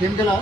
కెమికలా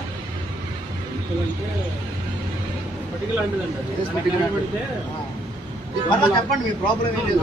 చెప్పండి మీ ప్రాబ్లం ఏం లేదు.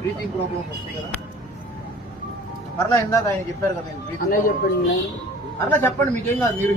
బ్రీతింగ్ ప్రాబ్లం వస్తాయి కదా. మరలా ఇందాక ఆయన చెప్పారు కదా, అట్లా చెప్పండి మీకేం కాదు. మీరు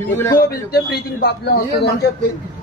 బ్రీతింగ్ ప్రాబ్లం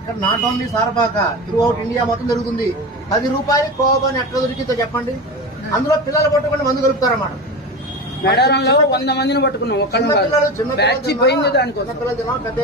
ఇక్కడ not only Sarapaka, through out India మొత్తం జరుగుతుంది. 10 రూపాయలు కోబాని ఎట్లా దొరికిందో చెప్పండి. అందులో పిల్లలు పట్టుకుని మందు కలుపుతారన్నమాట. మేడారంలో 100 మందిని పట్టుకున్నాం. పోయింది దానికోసం పెద్ద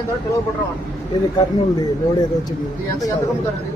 పిల్లలు పట్టడం. ఇది కర్నూలు లోడ్ ఏదో వచ్చింది. ఎంత కమ్ముతారండి?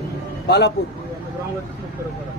బాలాపూర్ 100 గ్రాములు 30 రూపాయలు.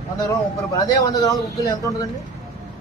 అదే 100 గ్రాములు ఉప్పులు ఎంత ఉంటుందండి?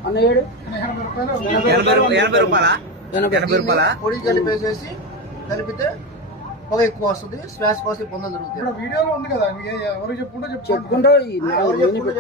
80 రూపాయల పొడి కలిపేసేసి కలిపితే పొగ ఎక్కువ వస్తుంది, శ్వాస కోసి పొందడం జరుగుతుంది. వీడియోలో ఉంది కదా, ఎవరు చెప్పుకుంటూ చెప్పుకుంటూ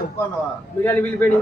చెప్పుకున్నావా? మీడియాని పిలిపేడి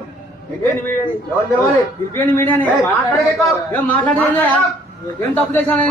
ఏం తప్పు చేశాను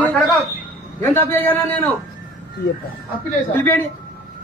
నేను పిలిపేడి.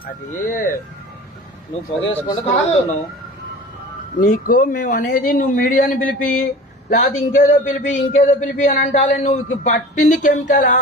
అది నువ్వు పొగేసుకుంటూ నీకు మేము అనేది నువ్వు మీడియాని పిలిపి లేకపోతే ఇంకేదో పిలిపి అని అంటాలే. నువ్వు పట్టింది కెమికలా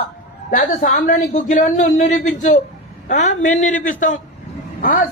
లేకపోతే సాంబ్రాణి గుగ్గిలని నువ్వు నిరూపించు, మేము నిరూపిస్తాం.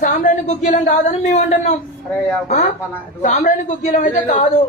సాంబ్రాణి గుగ్గిలం కాదని మేము అంటున్నాం. సాంబ్రాణి గుగ్గిలం అయితే కాదు.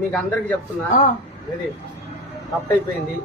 మీకు అందరికి చెప్తున్నా, తప్పు అయిపోయింది.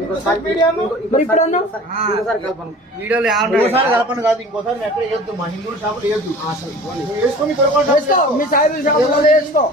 ఇంకోసారి కలపండి కాదు, ఇంకోసారి ఎక్కడ వేయద్దు. మా హిందువుల షాపులు వేయద్దు. వేసుకొని మీ సాయిబుల షాపులో వేసుకో.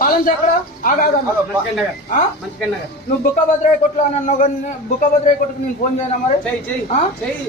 పాలన ఎక్కడ నువ్వు బుక్కభద్రాయ కొట్లు అని అన్నావు. బుక్కభద్రాయ కొట్టుకు నేను ఫోన్ చేయనా? మరి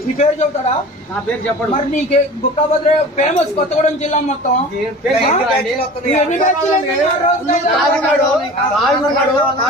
నీ పేరు చెబుతాడా? నా పేరు చెప్పండి. మరి నీకే బుక్కభద్రాయ ఫేమస్ కొత్తగూడెం జిల్లా మొత్తం.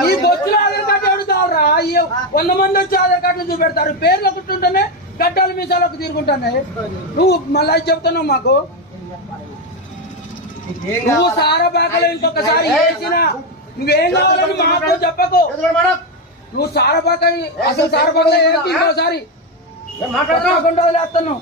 ఈ బొచ్చులో ఆధార్ కార్డు అడుగుతావురా? 100 మంది వచ్చి ఆధార్ కార్డులు చూపెడతారు. పేర్లు ఒకటి గడ్డాలు మీసాలకు తిరుగుంటున్నాయి. నువ్వు మళ్ళీ చెప్తున్నావు మాకు. నువ్వు సారపాకలో ఇంకొకసారి వేసినా నువ్వేం కావాలని మాకు చెప్పకు. నువ్వు సారపాక అసలు సారపాకలో ఇంకోసారి మాట్లాడకుండా వదిలేస్తున్నావు.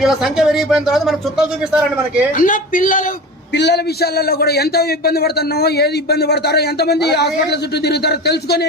వీళ్ళ సంఖ్య పెరిగిపోయిన తర్వాత మనకు చుక్కలు చూపిస్తారండి. మనకి అన్న పిల్లల విషయాలలో కూడా ఎంత ఇబ్బంది పడుతున్నావు, ఏది ఇబ్బంది పడతారో, ఎంతమంది హాస్పిటల్ చుట్టూ తిరుగుతారో తెలుసుకుని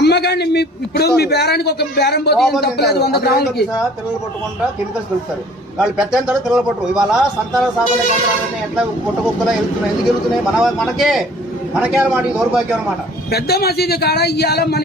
అమ్మగాని. ఇప్పుడు మీ బేరానికి ఒక బేరం పోతే తప్పలేదు 100 గ్రాములకి. పిల్లలు పట్టుకుంటా కెమికల్స్ కలుపుతారు. వాళ్ళు పెద్ద పిల్లలు పట్టరు. ఇవాళ సంతాన సాధన కేంద్రాలన్నీ ఎట్లా పుట్టకుక్కలా వెళ్తున్నాయి. ఎందుకు వెళ్తున్నాయి? మనకే అన్నమాట. దౌర్భాగ్యం అన్నమాట. పెద్ద మసీదు కాడ ఇవాళ